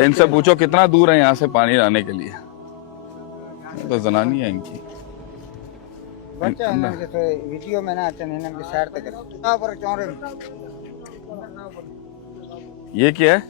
इनसे पूछो कितना दूर है यहाँ से पानी लाने के लिए, तो जनानी है इनकी। वीडियो में ना ये क्या है?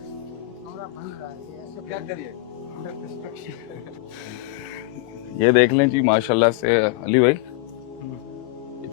ये देख लें जी माशाल्लाह से अली भाई,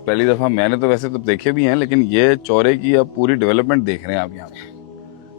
पहली दफा मैंने तो वैसे तो देखे भी हैं, लेकिन ये चौरे की अब पूरी डेवलपमेंट देख रहे हैं आप यहाँ पे।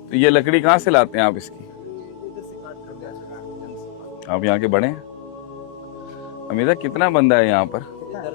तो ये लकड़ी कहाँ से लाते हैं आप इसकी? आप यहाँ के बड़े हैं? अमीदा कितना बंदा है यहाँ पर? इधर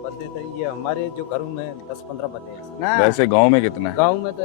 बंदे थे ये हमारे जो घरों में 10-15 बंदे हैं। वैसे गांव में कितना है? गांव में तो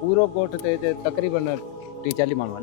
पूरा गोठ थे तकरीबन 30-40 मानवन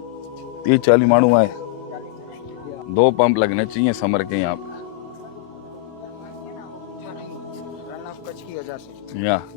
30-40 मानू आए। 2 पंप लगने चाहिए समर के यहाँ पे। की वजह से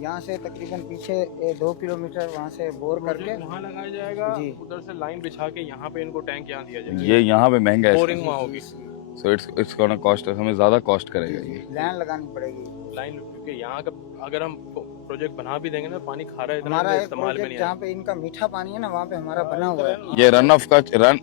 यहाँ से तकरीबन पीछे 2 किलोमीटर वहाँ से बोर करके वहाँ लगाया जाएगा, उधर से लाइन बिछा के यहाँ पे इनको टैंक यहाँ दिया जाएगा। ये यहाँ पे महंगा है, बोरिंग वहाँ होगी। सो इट्स गोना कॉस्ट, हमें ज्यादा कॉस्ट करेगा ये। लाइन लगानी पड़ेगी लाइन, क्योंकि यहाँ का अगर हम प्रोजेक्ट बना भी देंगे ना, पानी खारा है हमारा इस्तेमाल में नहीं, जहाँ पे इनका मीठा पानी है ना वहाँ पे हमारा बना हुआ है। ये रन ऑफ का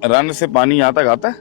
रन से पानी यहाँ तक आता है?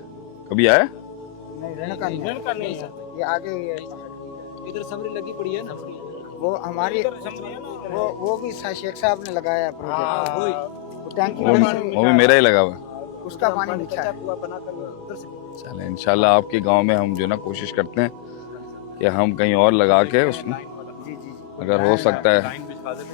कभी आया? नहीं, रन का नहीं है, ये आगे ही है। इधर समरी लगी पड़ी है ना, वो हमारी वो भी शेख साहब ने लगाया प्रोजेक्ट, वो भी मेरा ही लगा हुआ, उसका पानी मीठा है। चले इंशाल्लाह आपके गांव में हम जो ना कोशिश करते हैं कि हम कहीं और लगा के उसमें अगर हो सकता है।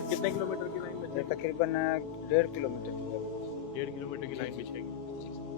कितने किलोमीटर की लाइन बचेगी? तकरीबन 1.5 किलोमीटर 1.5 किलोमीटर की लाइन बिछेगी।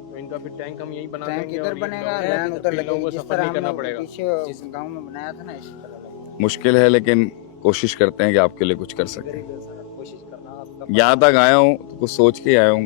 तो इनका फिर टैंक हम यही बना टैंक देंगे, इधर बनेगा, लाइन उधर लगेगी। जिस तरह हमने पीछे गांव में बनाया था ना, इसी तरह लगेगा। मुश्किल है लेकिन कोशिश करते हैं कि आपके लिए कुछ कर सकें। यहाँ तक आया हूँ तो कुछ सोच के आया हूँ,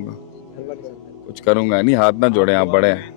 कुछ करूंगा नहीं। हाथ ना जोड़े, आप बड़े हैं,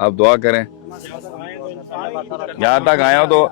आप दुआ करें। यहाँ तक आया हूँ तो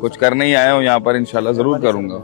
कुछ करने ही आया हूँ यहाँ पर, इंशाल्लाह जरूर करूंगा।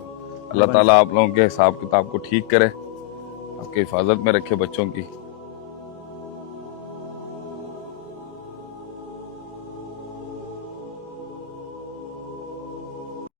अल्लाह ताला आप लोगों के हिसाब किताब को ठीक करे, आपकी हिफाजत में रखे, बच्चों की।